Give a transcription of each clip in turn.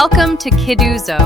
Welcome to Kiduzo.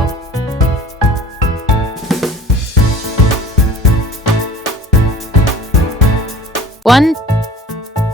One,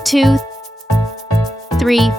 two, three,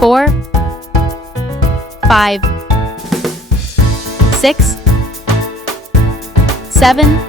4, 5, 6, 7,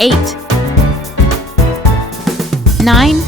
8, 9,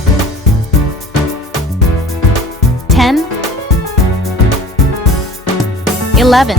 10, 11,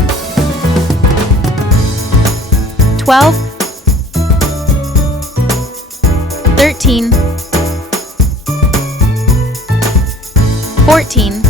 12, 13, 14,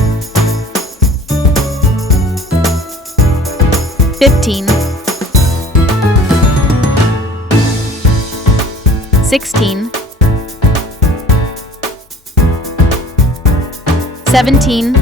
15, 16, 17,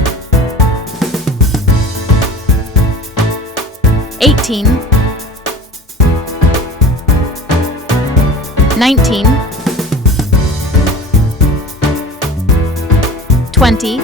18, 19, 20,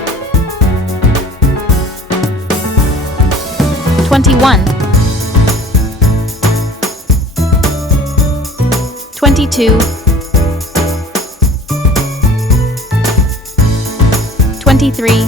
21, 22, 23,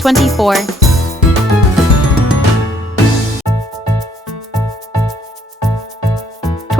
24,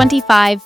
25,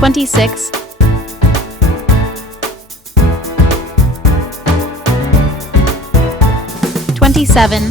26, 27,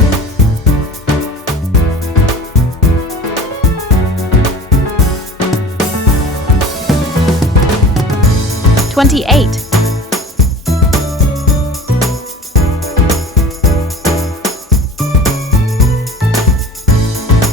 28,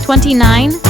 29,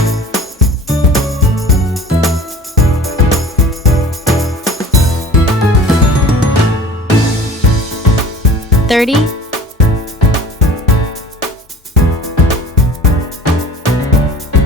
30,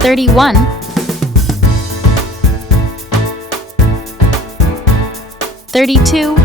31, 32,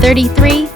33,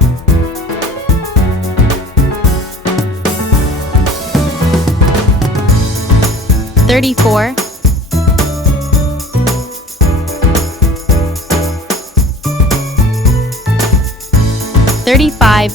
34, 35,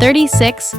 36,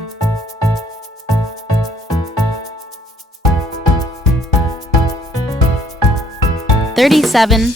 37,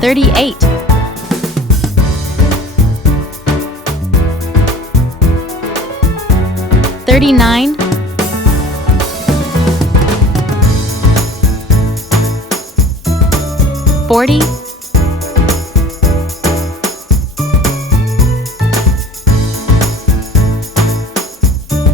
38, 39, 40,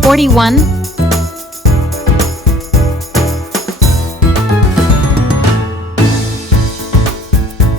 41,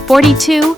42,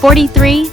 43,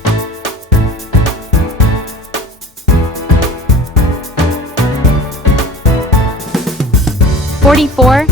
44,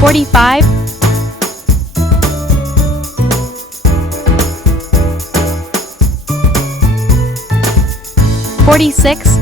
45, 46,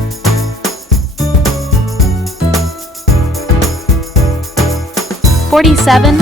47,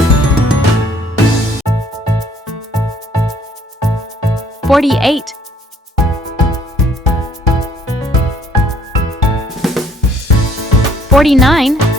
48, 49,